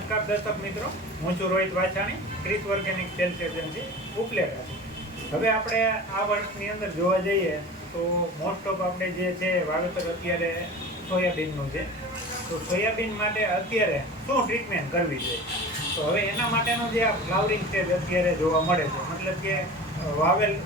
નમસ્કાર દર્શક મિત્રો, હું છું Rohit Vachhani, kris organic sales agency Upleta. હવે આપણે આ વર્ષની અંદર જોવા જઈએ તો મોસ્ટ ઓફ આપણે જે છે વાવેતર અત્યારે સોયાબીનનું છે. તો સોયાબીન માટે અત્યારે શું ટ્રીટમેન્ટ કરવી જોઈએ? તો હવે એના માટેનું જે આ ફ્લાવરિંગ સ્ટેજ અત્યારે જોવા મળે છે, મતલબ કે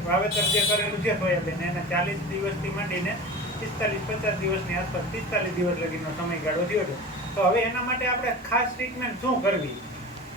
વાવેતર જે કરેલું છે સોયાબીન એને 40 દિવસથી માંડીને 45-50 દિવસની આસપાસ 45 દિવસ લગીનો સમયગાળો થયો છે. તો હવે એના માટે આપણે ખાસ ટ્રીટમેન્ટ શું કરવી,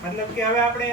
મતલબ કે હવે આપણે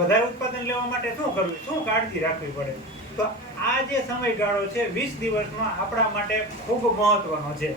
વધારે ઉત્પાદન લેવા માટે શું કરવું, શું કાળજી રાખવી પડે? તો આ જે સમયગાળો છે 20 દિવસનો આપણા માટે ખૂબ મહત્વનો છે.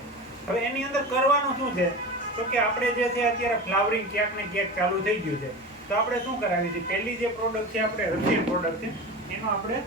હવે એની અંદર કરવાનું શું છે તો કે આપણે જે છે અત્યારે ફ્લાવરિંગ ક્યાંક ને ક્યાંક ચાલુ થઈ ગયું છે. તો આપણે શું કરાવી છે, પહેલી જે પ્રોડક્ટ છે આપણે રશિયન પ્રોડક્ટ છે, એનો આપણે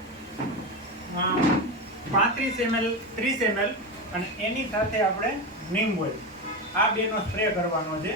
35 ml 30 ml અને એની સાથે આપણે નીમ ઓઇલ આ બેનો સ્પ્રે કરવાનો છે.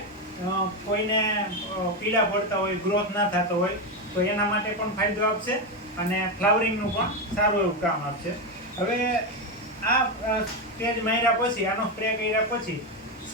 કોઈને પીળા પડતા હોય, ગ્રોથ ના થતો હોય તો એના માટે પણ ફાયદો આપશે અને ફ્લાવરિંગનું પણ સારું એવું કામ આપશે. હવે આ સ્ટેજ માર્યા પછી, આનો સ્પ્રે કર્યા પછી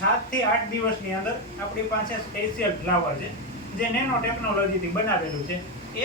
7 થી 8 દિવસની અંદર આપણી પાસે સ્પેશિયલ ફ્લાવર છે જે નેનો ટેકનોલોજીથી બનાવેલું છે.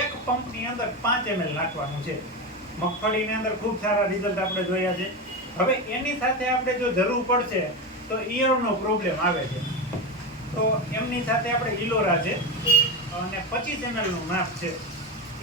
એક પંપની અંદર 5 ml નાખવાનું છે. મગફળીની અંદર ખૂબ સારા રિઝલ્ટ આપણે જોયા છે. હવે એની સાથે આપણે જો જરૂર પડશે તો ઈયળનો પ્રોબ્લેમ આવે છે, તો એમની સાથે આપણે ઇલોરા છે અને 25 ml નું માપ છે,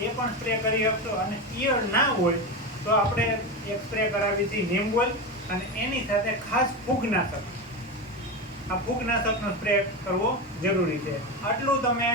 એ પણ સ્પ્રે કરી શકશો. અને ઈયળ ના હોય તો આપણે એક સ્પ્રે કરાવી છે નીમ ઓઇલ અને એની સાથે ખાસ ફૂગનાશક. આ ફૂગનાશકનો સ્પ્રે કરવો જરૂરી છે. આટલું તમે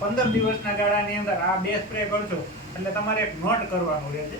15 દિવસના ગાળાની અંદર આ બે સ્પ્રે કરશો એટલે તમારે એક નોટ કરવાનું રહેશે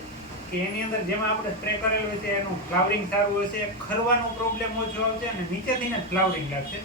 કે એની અંદર જેમાં આપણે સ્પ્રે કરેલું છે એનું ફ્લાવરિંગ સારું હશે, ખરવાનો પ્રોબ્લેમ ઓછો આવશે અને નીચેથી જ ફ્લાવરિંગ લાગશે.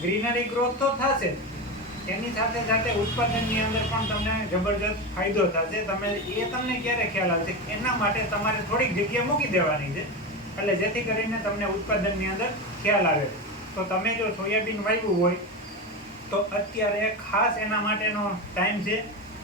ગ્રીનરી ગ્રોથ તો થશે, એની સાથે સાથે ઉત્પાદનની અંદર પણ તમને જબરજસ્ત ફાયદો થશે. તમને ક્યારે ખ્યાલ આવશે, એના માટે તમારે થોડીક જગ્યા મૂકી દેવાની છે એટલે જેથી કરીને તમને ઉત્પાદનની અંદર ખ્યાલ આવે. તો તમે જો સોયાબીન વાવ્યું હોય તો અત્યારે ખાસ એના માટેનો ટાઈમ છે.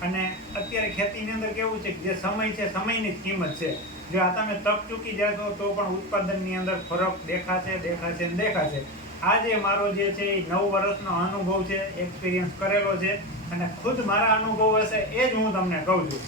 અને અત્યારે ખેતીની અંદર કેવું છે કે જે સમય છે, સમયની જ કિંમત છે. જો આ તમે તક ચૂકી જશો તો પણ ઉત્પાદનની અંદર ફરક દેખાશે. આ જે મારો જે છે એ 9 વર્ષનો અનુભવ છે, એક્સપિરિયન્સ કરેલો છે અને ખુદ મારા અનુભવ હશે એ જ હું તમને કહું છું,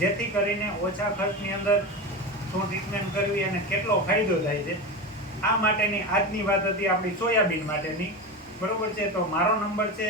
જેથી કરીને ઓછા ખર્ચની અંદર શું ટ્રીટમેન્ટ કરવી અને કેટલો ફાયદો થાય છે. આ માટેની આજની વાત હતી આપણી સોયાબીન માટેની, બરોબર છે. તો મારો નંબર છે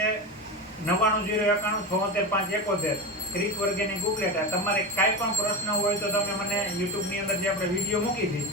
9901967571, ક્રિસ ઓર્ગેનિક ઉપલેટા. તમારે કાંઈ પણ પ્રશ્ન હોય તો તમે મને યુટ્યુબની અંદર જે આપણે વિડીયો મૂકી હતી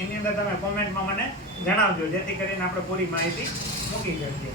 એની અંદર તમે કોમેન્ટમાં મને જણાવજો, જેથી કરીને આપણે પૂરી માહિતી મૂકી શકીએ.